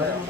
എല്ലാരും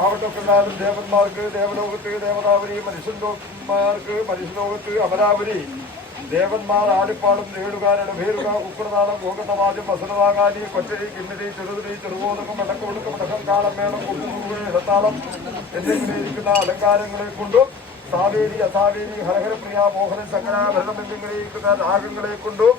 ആവട്ടൊക്കെല്ലാവരും ദേവന്മാർക്ക് ദേവലോകത്ത് ദേവതാവരി, മനുഷ്യന്മാർക്ക് മനുഷ്യലോകത്ത് അമരാവരി, ദേവന്മാർ ആടിപ്പാടും രേടുകാരുടെ ഭേരുക ഉക്കുടനാടം ഗോകത്തവാദ്യം വസനവാകാലി കൊച്ചരി കിണ്ണരി ചെറുതിരി ചെറുകോതകം മടക്കൊടുക്കം മടക്കം കാലം മേളം കുറുകുറുകൾ ഇടത്താളം എന്നിങ്ങനെയിരിക്കുന്ന അലങ്കാരങ്ങളെ കൊണ്ടും സാവേരി അസാവേരി ഹരഹരപ്രിയ മോഹനൻ ശങ്കര ഭരണം എന്നിങ്ങനെയിരിക്കുന്ന രാഗങ്ങളെ കൊണ്ടും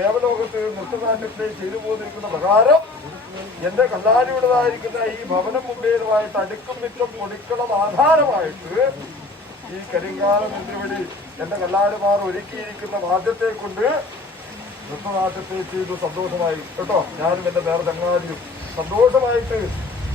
ദേവലോകത്ത് നൃത്തനാട്യത്തെ ചെയ്തു പോന്നിരിക്കുന്ന പ്രകാരം എന്റെ കല്ലാരിയുടേതായിരിക്കുന്ന ഈ ഭവനം മുമ്പേതുമായിട്ട് അടുക്കും മിറ്റം പൊടിക്കണം ആധാരമായിട്ട് ഈ കരിങ്കാല മന്ത്രിവഴി എന്റെ കല്ലാരുമാർ ഒരുക്കിയിരിക്കുന്ന വാദ്യത്തെ കൊണ്ട് നൃത്തനാട്യത്തെ ചെയ്തു സന്തോഷമായി കേട്ടോ. ഞാനും എന്റെ വേറെ ചങ്ങാതിയും സന്തോഷമായിട്ട്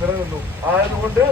നിലനിന്നു. ആയതുകൊണ്ട്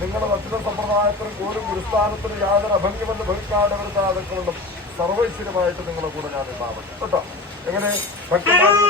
നിങ്ങളുടെ ഭക്ഷണ സമ്പ്രദായത്തിനും പോലും ഗുരുസ്ഥാനത്തിന് യാതൊരു അഭംഗിമെന്ന് ഭവിക്കാതെ വരുത്താതൊക്കെ കൊണ്ട് സർവൈശ്വര്യമായിട്ട് നിങ്ങളുടെ കൂടെ ഞാൻ ഉണ്ടാവട്ടെ കേട്ടോ. എങ്ങനെ ഭക്തന്മാരും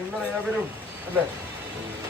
നിങ്ങളേവരും അല്ലെ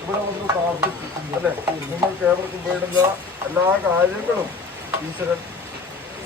ഇവിടെ വന്ന് പ്രാർത്ഥിച്ചു അല്ലെ, നിങ്ങൾക്ക് ഏവർക്കും വേണ്ടുന്ന എല്ലാ കാര്യങ്ങളും ഈശ്വരൻ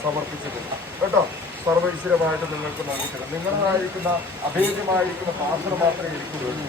സമർപ്പിച്ചിട്ടുണ്ട് കേട്ടോ. സർവൈശ്വരമായിട്ട് നിങ്ങൾക്ക് നൽകിത്തരും. നിങ്ങളായിരിക്കുന്ന അഭേദ്യമായിരിക്കുന്ന പ്രാർത്ഥന മാത്രമേ ഇരിക്കുകയുള്ളൂ.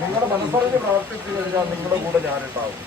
നിങ്ങളുടെ മനസ്സറിഞ്ഞ് പ്രാർത്ഥിച്ചു കഴിഞ്ഞാൽ നിങ്ങളുടെ കൂടെ ഞാനുണ്ടാവും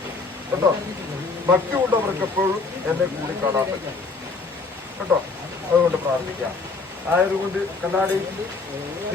കേട്ടോ. ഭക്തി ഉള്ളവർക്ക് എപ്പോഴും എന്നെ കൂടി കാണാൻ പറ്റും കേട്ടോ. അതുകൊണ്ട് പ്രാർത്ഥിക്കാം. ആയതുകൊണ്ട് കണ്ണാടി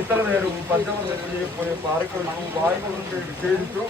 ഇത്ര നേരവും പഞ്ചമർദ്ദത്തിലേക്ക് പോയി പാറിക്കൊഴിച്ചു, വായുകൊണ്ട് വിശേഷിച്ചു.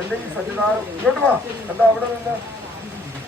എന്റെ ഈ സന്നിധാനം ഇങ്ങോട്ട് വാ, എന്താ അവിടെ നിന്ന്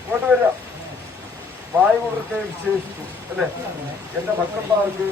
ഇങ്ങോട്ട് വരിക. വായുകൊണ്ടൊക്കെ വിശേഷിച്ചു അല്ലെ. എന്റെ ഭക്തന്മാർക്ക്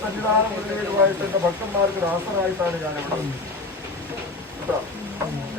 സന്നിധാനം മുന്നിലുമായിട്ട് എന്റെ ഭക്തന്മാർക്ക് ദാസനായിട്ടാണ് ഞാനിവിടെ കേട്ടോ.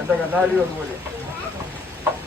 എന്റെ കണ്ണാടി അതുപോലെ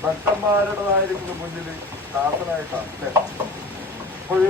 ഭക്തന്മാരുടേതായിരിക്കുന്ന മുന്നിൽ ദാസനായിട്ടാണ് അല്ലേ. അപ്പോൾ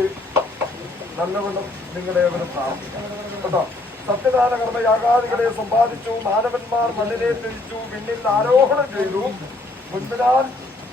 നല്ലവണ്ണം നിങ്ങളേവരും പ്രാർത്ഥിക്കാം കേട്ടോ. സത്യദാന കർമ്മയാഗാദികളെ സമ്പാദിച്ചു, മാനവന്മാർ മണ്ണിനെ തിരിച്ചു, പിന്നിൽ ആരോഹണം ചെയ്തു. മുൻപിലാൽ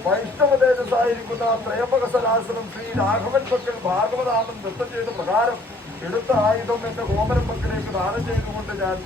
വൈഷ്ണവ തേജസ്സായിരിക്കുന്ന ത്രയംബകസലാസനം ശ്രീ രാഘവൻ മക്കൾ ഭാഗവതാമൻ നൃത്തം ചെയ്ത പ്രകാരം എടുത്ത ആയുധം എന്റെ കോമരം മക്കളിലേക്ക് ദാനം ചെയ്തുകൊണ്ട് ഞാൻ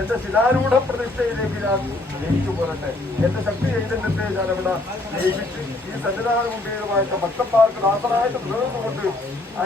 എന്റെ ശിലാരൂഢ പ്രതിഷ്ഠയിലേക്ക് ഞാൻ ലയിച്ചു പോരട്ടെ. എന്റെ ശക്തി ചൈതന്യത്തെ ഞാൻ അവിടെ ലയിപ്പിച്ച് ഈ സന്നിധാനം മുമ്പേതുമായിട്ട് ഭക്തന്മാർക്ക് ദാസനായിട്ട് നിലനിന്നുകൊണ്ട്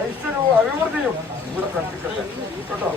ഐശ്വര്യവും അഭിവൃദ്ധിയും ഇവിടെ കൽപ്പിക്കട്ടെ കേട്ടോ.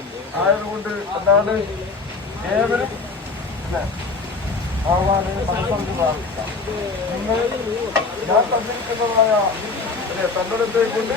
ആയതുകൊണ്ട് എന്താണ് ഏവരും അല്ലെ ഭഗവാനെ മനസ്സറിഞ്ഞ് പ്രാർത്ഥിക്കാം. നിങ്ങൾ ഞാൻ തന്നിരിക്കുന്നതായ അല്ലെ തന്നിടത്തെ കൊണ്ട്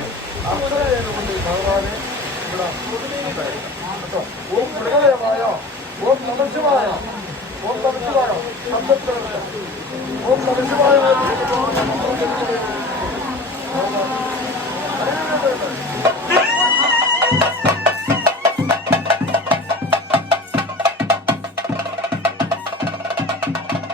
അർത്ഥകൊണ്ട് ഭഗവാനെ ഇവിടെ കേട്ടോ. ഓം പ്രളയമായ ഓം നമശിവായ ഓം നമശിവായ ഓം നമശിവായ